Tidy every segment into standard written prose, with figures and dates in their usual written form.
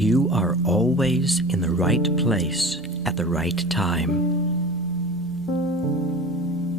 You are always in the right place at the right time.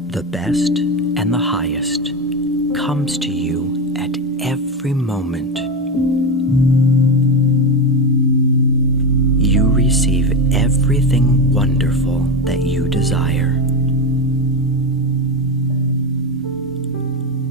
The best and the highest comes to you at every moment. You receive everything wonderful that you desire.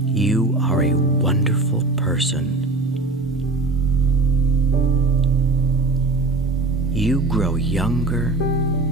You are a wonderful person. You grow younger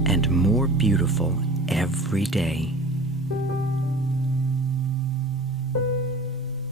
and more beautiful every day.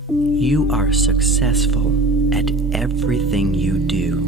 You are successful at everything you do.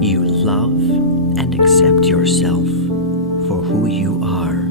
You love and accept yourself for who you are.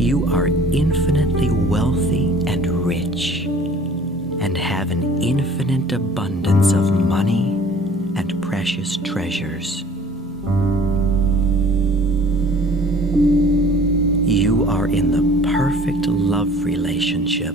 You are infinitely wealthy and rich, and have an infinite abundance of money and precious treasures. You are in the perfect love relationship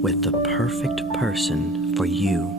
with the perfect person for you.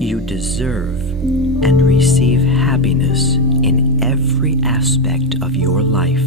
You deserve and receive happiness in every aspect of your life.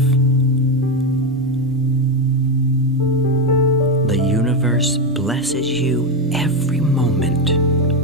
The universe blesses you every moment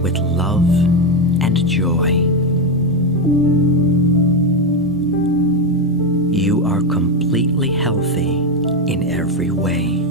with love and joy. You are completely healthy in every way.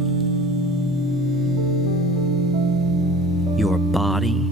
Your body,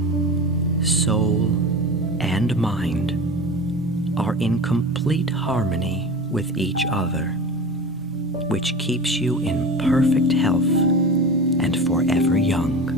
soul, and mind are in complete harmony with each other, which keeps you in perfect health and forever young.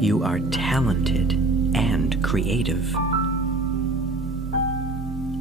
You are talented and creative.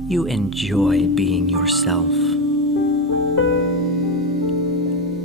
You enjoy being yourself.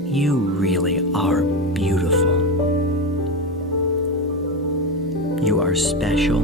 You really are beautiful. You are special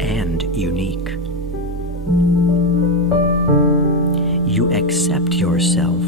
and unique. You accept yourself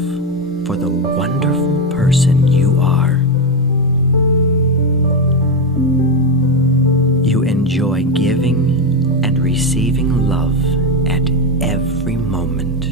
for the wonderful person you are. You enjoy giving and receiving love at every moment.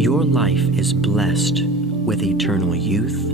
Your life is blessed with eternal youth,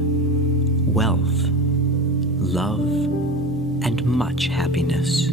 wealth, love, and much happiness.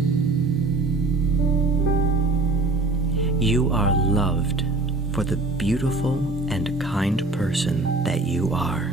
You are loved for the beautiful and kind person that you are.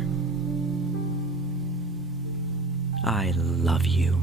I love you.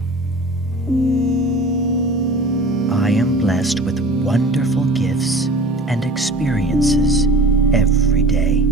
I am blessed with wonderful gifts and experiences every day.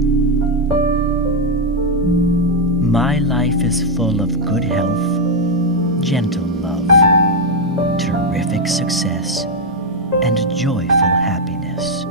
My life is full of good health, gentle love, terrific success, and joyful happiness.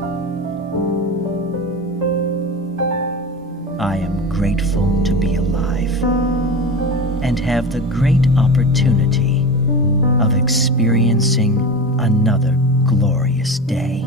I am grateful to be alive and have the great opportunity of experiencing another glorious day.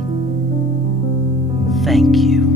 Thank you.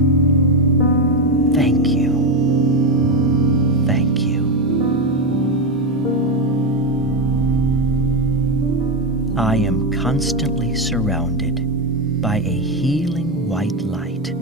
Thank you. Thank you. I am constantly surrounded by a healing white light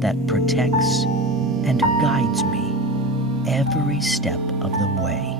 that protects and guides me every step of the way.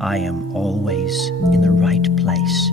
I am always in the right place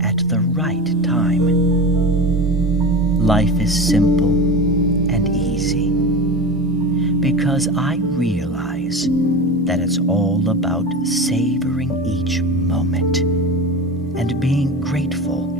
at the right time. Life is simple and easy because I realize that it's all about savoring each moment and being grateful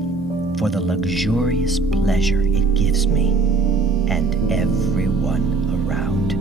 for the luxurious pleasure it gives me and everyone around.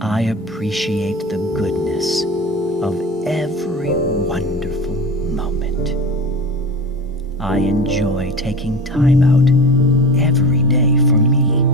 I appreciate the goodness of every wonderful moment. I enjoy taking time out every day for me,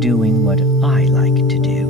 doing what I like to do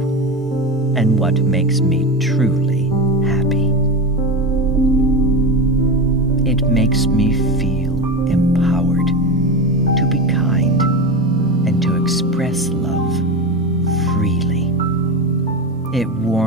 and what makes me truly happy.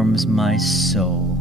warms my soul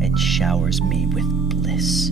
and showers me with bliss.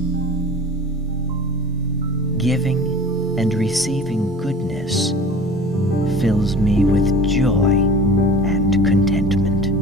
Giving and receiving goodness fills me with joy and contentment.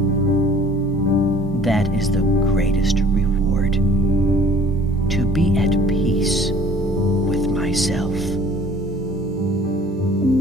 That is the greatest reward, to be at peace with myself.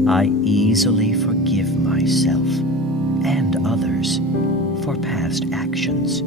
I easily forgive myself and others for past actions,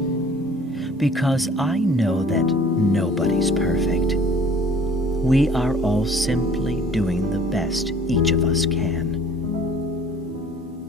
because I know that nobody's perfect. We are all simply doing the best each of us can.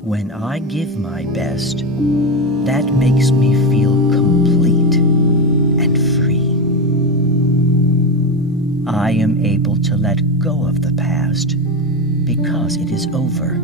When I give my best, that makes me feel complete and free. I am able to let go of the past because it is over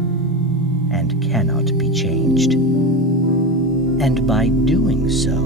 and cannot be changed. And by doing so,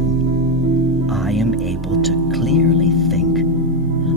I am able to clearly think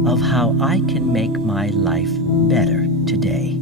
of how I can make my life better today.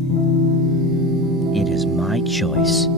It is my choice,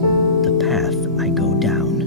the path I go down.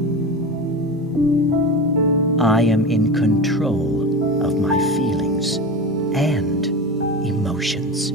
I am in control of my feelings and emotions.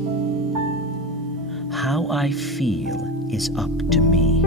How I feel is up to me.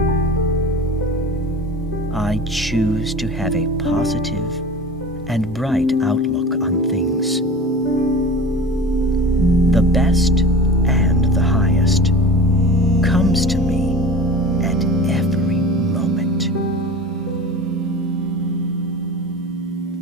I choose to have a positive and bright outlook on things. The best and the highest comes to me at every moment.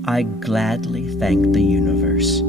I gladly thank the universe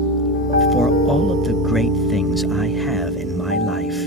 for all of the great things I have in my life.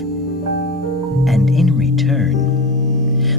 And in return,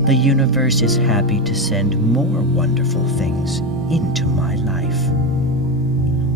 the universe is happy to send more wonderful things into my life.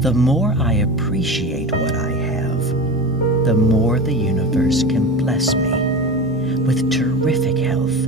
The more I appreciate what I have, the more the universe can bless me with terrific health,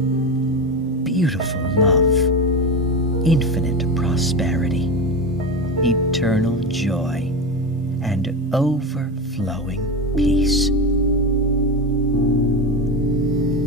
beautiful love, infinite prosperity, eternal joy, and overflowing peace.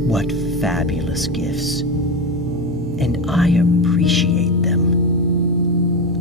What fabulous gifts, and I appreciate them.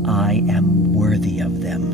I am worthy of them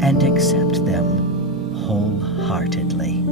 and accept them wholeheartedly.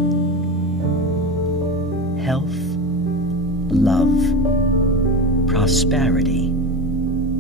Health, love, prosperity,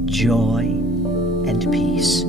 joy, and peace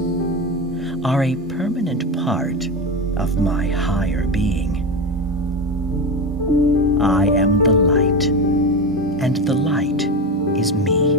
are a permanent part of my higher being. I am the light, and the light is me.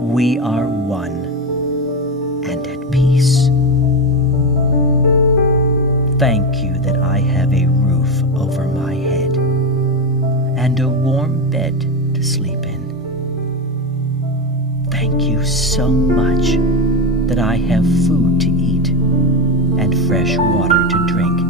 We are one and at peace. Thank you that I have a roof over my head and a warm bed to sleep in. Thank you so much that I have food to eat and fresh water to drink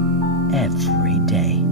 every day.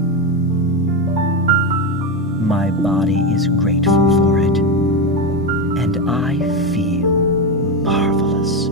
My body is grateful for it, and I feel marvelous.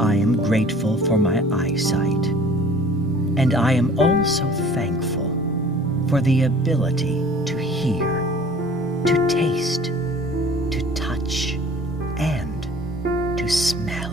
I am grateful for my eyesight, and I am also thankful for the ability to hear, to taste, to touch, and to smell.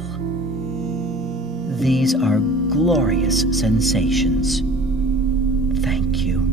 These are glorious sensations. Thank you.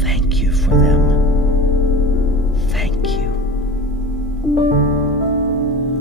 Thank you for them. Thank you.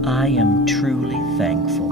I am truly thankful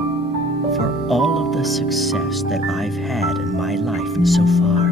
for all of the success that I've had in my life so far.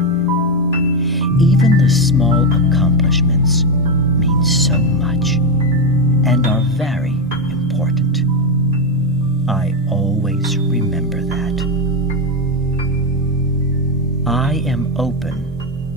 Even the small accomplishments mean so much and are very important. I always remember that. I am open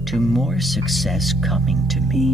to more success coming to me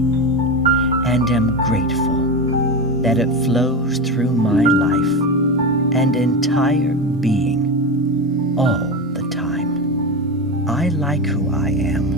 and am grateful that it flows through my life and entire being all the time. I like who I am,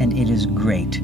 and it is great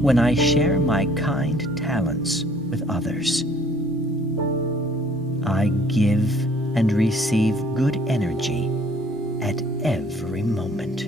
when I share my kind talents with others. I give and receive good energy at every moment.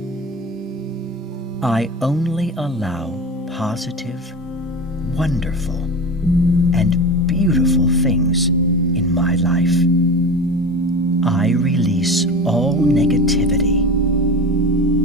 I only allow positive, wonderful, and beautiful things in my life. I release all negativity,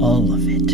all of it.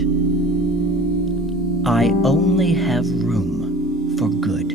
I only have room for good.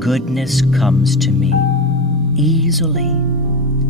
Goodness comes to me easily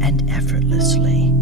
and effortlessly.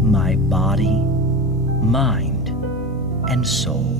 My body, mind, and soul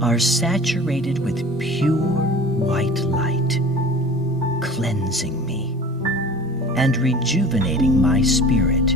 are saturated with pure white light, cleansing me and rejuvenating my spirit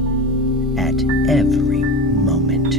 at every moment.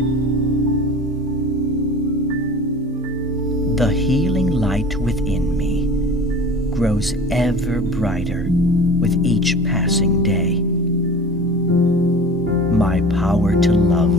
The healing light within me grows ever brighter with each passing day. My power to love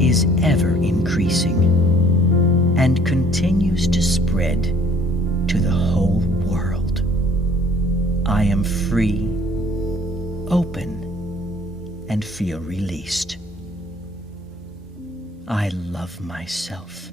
is ever increasing and continues to spread to the whole world. I am free, open, and feel released. I love myself.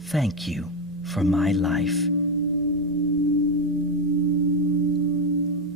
Thank you for my life.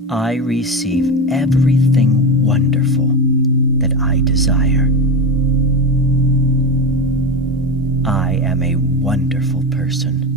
I receive everything wonderful that I desire. I am a wonderful person.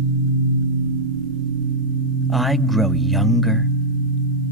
I grow younger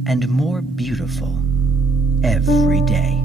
and more beautiful every day.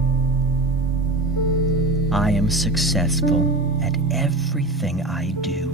I am successful at everything I do.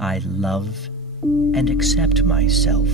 I love and accept myself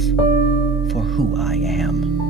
for who I am.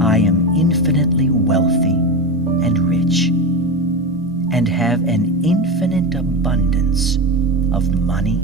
I am infinitely wealthy and rich, and have an infinite abundance of money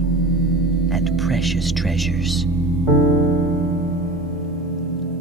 and precious treasures.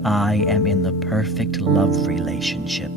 I am in the perfect love relationship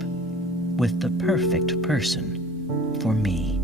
with the perfect person for me.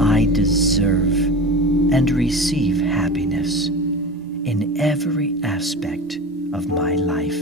I deserve and receive happiness in every aspect of my life.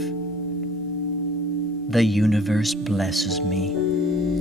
The universe blesses me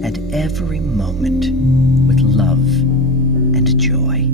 at every moment with love and joy.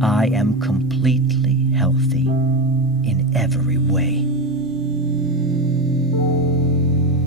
I am completely healthy in every way.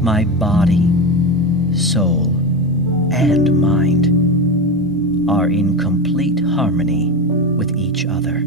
My body, soul, and mind are in complete harmony with each other,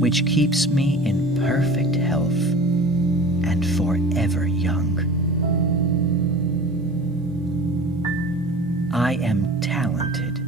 which keeps me in perfect health and forever young. I am talented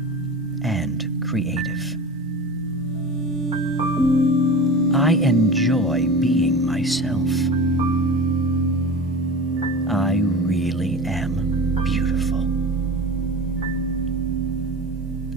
and creative. I enjoy being myself. I really am beautiful.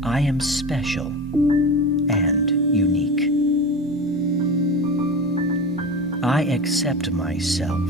I am special and unique. I accept myself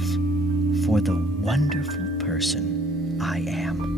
for the wonderful person I am.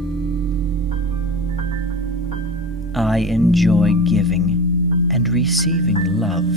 I enjoy giving and receiving love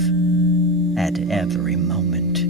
at every moment.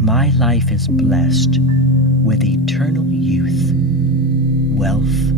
My life is blessed with eternal youth, wealth,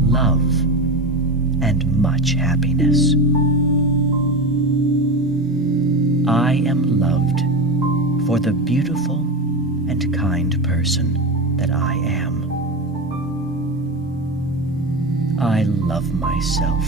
love, and much happiness. I am loved for the beautiful and kind person that I am. I love myself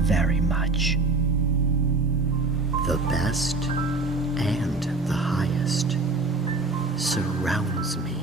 very much. The best and the highest surrounds me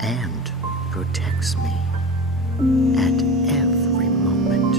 and protects me at every moment.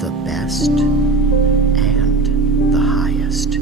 The best and the highest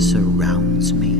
surrounds me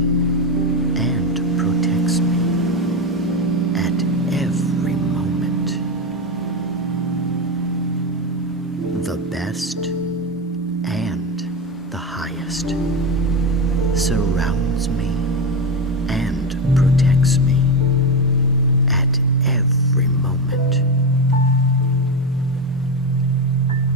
and protects me at every moment. The best and the highest surrounds me and protects me at every moment.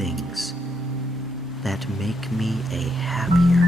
things that make me a happier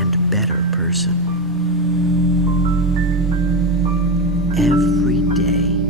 and better person. Every day,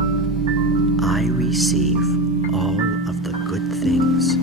I receive all of the good things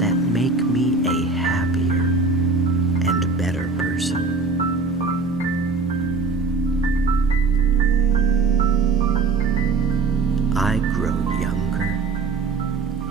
that make me a happier and better person. I grow younger,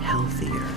healthier,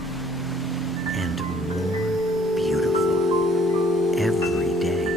and more beautiful every day.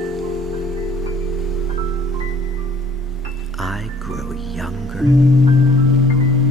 I grow younger,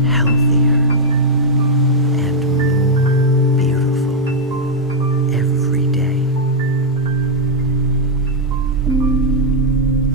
healthier, and more beautiful every day.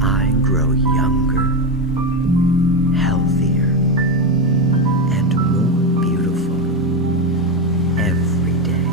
I grow younger, healthier, and more beautiful every day.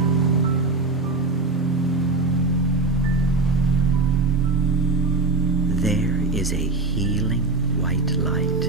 There is a healing white light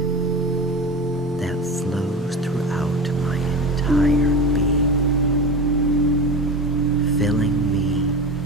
that flows throughout my entire being, filling me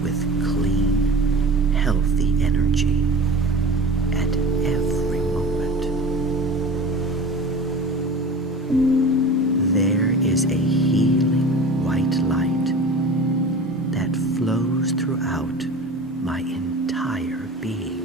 with clean, healthy energy at every moment. There is a healing white light that flows throughout my entire being,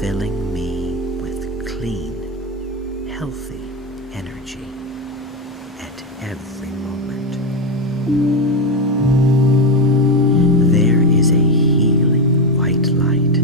filling me with clean, healthy energy at every moment. There is a healing white light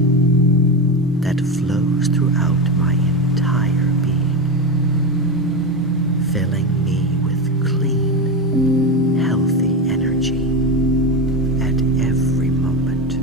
that flows throughout my entire being, filling me with clean, healthy energy at every moment.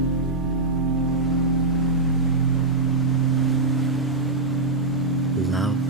Love,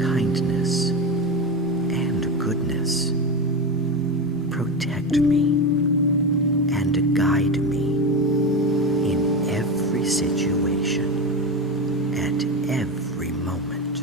kindness, and goodness protect me and guide me in every situation at every moment.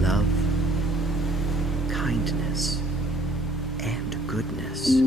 Love, kindness, and goodness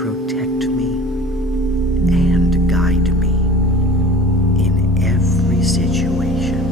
protect me and guide me in every situation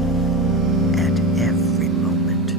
at every moment.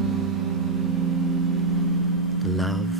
Love,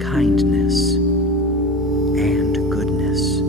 kindness, and goodness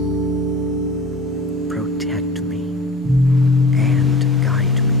protect me and guide me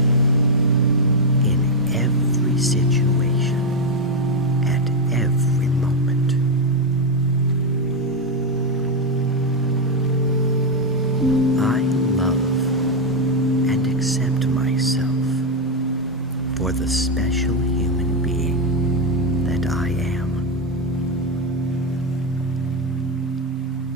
in every situation at every moment. I love and accept myself for the special human being that I am.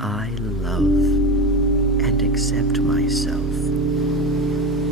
I love and accept myself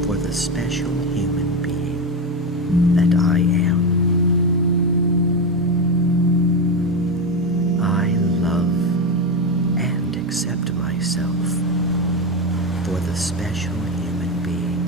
for the special human being that I am. I love and accept myself for the special human being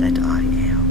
that I am.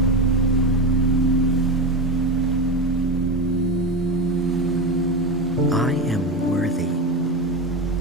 I am worthy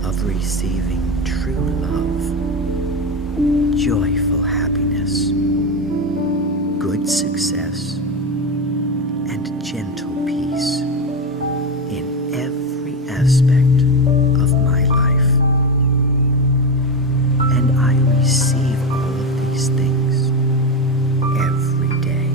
of receiving true love, joyful happiness, good success, and gentle peace in every aspect of my life. And I receive all of these things every day.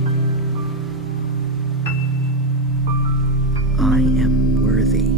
I am worthy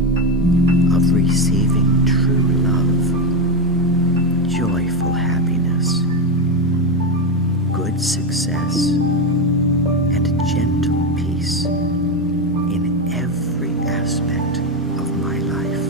of receiving true love, joyful happiness, good success, and gentle peace in every aspect of my life.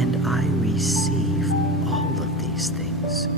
And I receive all of these things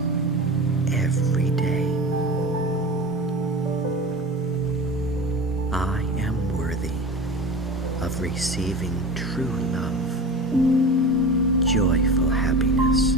every day. I am worthy of receiving true love, joyful happiness,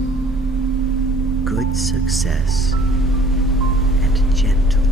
good success, and gentle